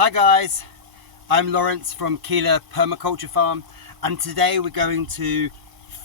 Hi guys, I'm Lawrence from Keeler Permaculture Farm, and today we're going to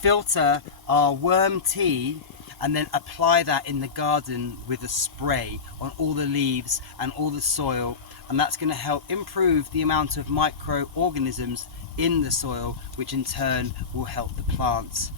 filter our worm tea and then apply that in the garden with a spray on all the leaves and all the soil, and that's going to help improve the amount of microorganisms in the soil, which in turn will help the plants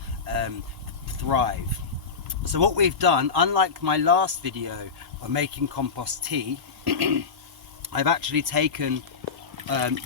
thrive. So what we've done, unlike my last video of making compost tea, I've actually taken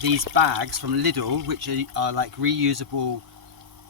these bags from Lidl, which are like reusable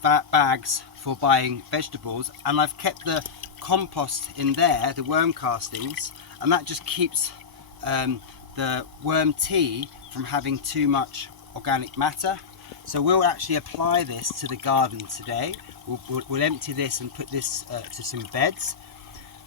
bags for buying vegetables, and I've kept the compost in there, the worm castings, and that just keeps the worm tea from having too much organic matter. So we'll actually apply this to the garden today. We'll empty this and put this to some beds,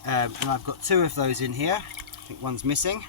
and I've got two of those in here. I think one's missing.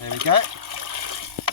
There we go.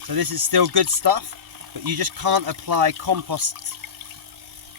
So this is still good stuff, but you just can't apply compost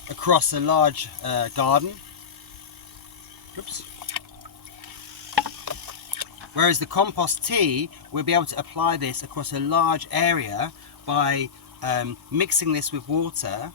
across a large garden. Oops. Whereas the compost tea, we'll be able to apply this across a large area by mixing this with water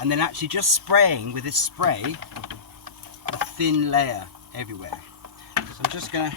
and then actually just spraying with this spray a thin layer everywhere. So I'm just going to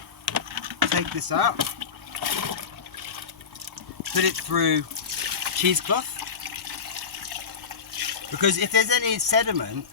take this out, put it through cheesecloth, because if there's any sediment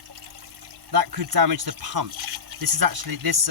that could damage the pump. This is actually this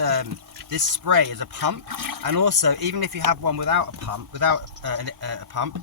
spray is a pump, and also even if you have one without a pump,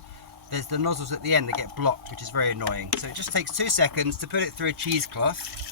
there's the nozzles at the end that get blocked, which is very annoying. So it just takes 2 seconds to put it through a cheesecloth.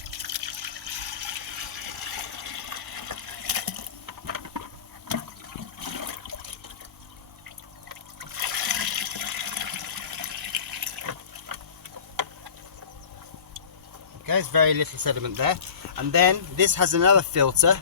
Okay, there's very little sediment there. And then this has another filter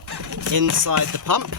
inside the pump.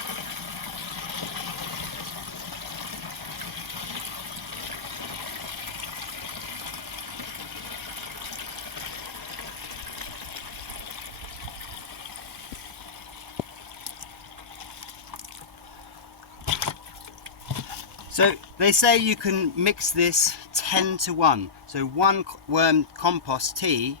So they say you can mix this 10 to 1. So 1 worm compost tea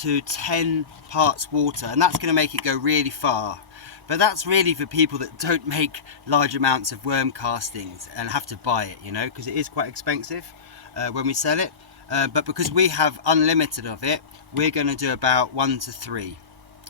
to 10 parts water, and that's going to make it go really far. But that's really for people that don't make large amounts of worm castings and have to buy it, you know, because it is quite expensive when we sell it. But because we have unlimited of it, we're going to do about 1 to 3.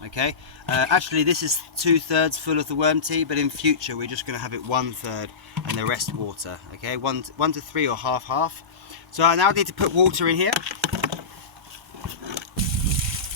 Okay, actually this is 2/3 full of the worm tea, but in future we're just going to have it 1/3 and the rest water. Okay, 1 to 3 or half. So I now need to put water in here.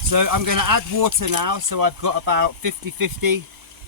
So I'm going to add water now. So I've got about 50-50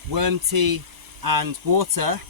worm tea and water,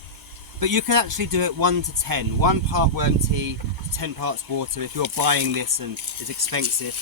but you can actually do it 1 to 10. 1 part worm tea to 10 parts water if you're buying this and it's expensive.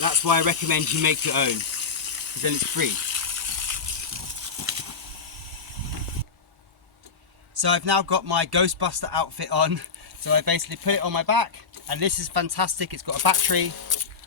That's why I recommend you make your own, because then it's free. So I've now got my Ghostbuster outfit on. So I basically put it on my back, and this is fantastic. It's got a battery,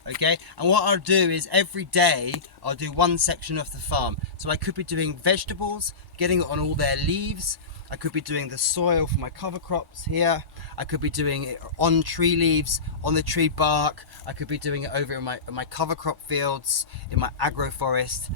okay? And what I'll do is every day I'll do one section of the farm. So I could be doing vegetables, getting it on all their leaves. I could be doing the soil for my cover crops here. I could be doing it on tree leaves, on the tree bark. I could be doing it over in my cover crop fields, in my agroforest,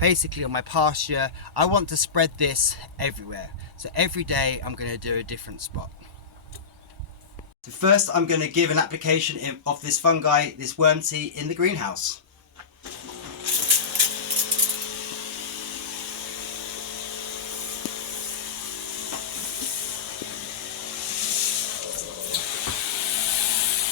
basically on my pasture. I want to spread this everywhere. So every day I'm going to do a different spot. So first I'm going to give an application of this fungi, this worm tea, in the greenhouse.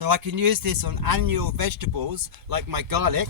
So I can use this on annual vegetables like my garlic,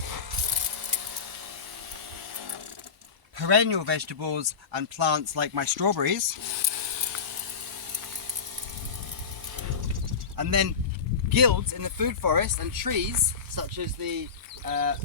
perennial vegetables and plants like my strawberries, and then guilds in the food forest and trees such as the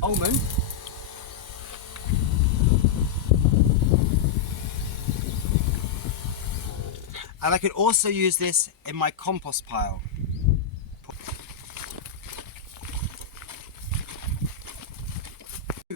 almond. And I could also use this in my compost pile.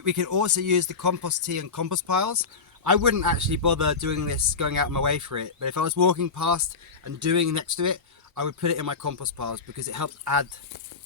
We can also use the compost tea and compost piles. I wouldn't actually bother doing this, going out of my way for it, but if I was walking past and doing next to it, I would put it in my compost piles because it helps add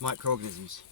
microorganisms.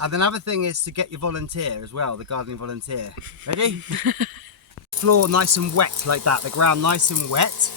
And another thing is to get your volunteer as well, the gardening volunteer. Ready? Floor nice and wet like that, the ground nice and wet,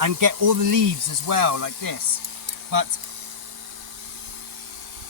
and get all the leaves as well like this. But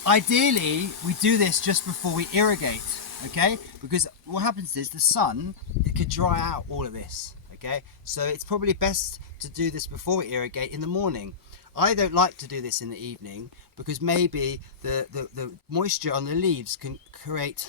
ideally we do this just before we irrigate, okay? Because what happens is the sun, it could dry out all of this, okay? So it's probably best to do this before we irrigate in the morning. I don't like to do this in the evening because maybe the moisture on the leaves can create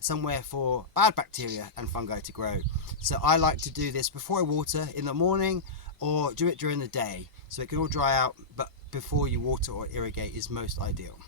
somewhere for bad bacteria and fungi to grow. So I like to do this before I water in the morning, or do it during the day so it can all dry out, but before you water or irrigate is most ideal.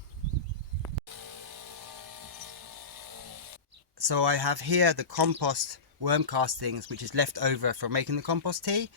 So I have here the compost worm castings which is left over from making the compost tea.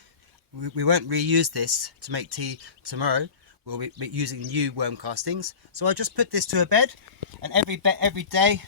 We won't reuse this to make tea tomorrow. We'll be using new worm castings. So I just put this to a bed, and every day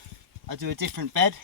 I do a different bed.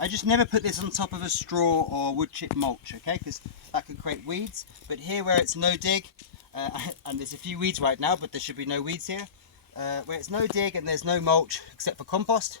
I just never put this on top of a straw or wood chip mulch, okay, because that could create weeds. But here where it's no dig, and there's a few weeds right now, but there should be no weeds here. Where it's no dig and there's no mulch except for compost,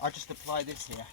I just apply this here.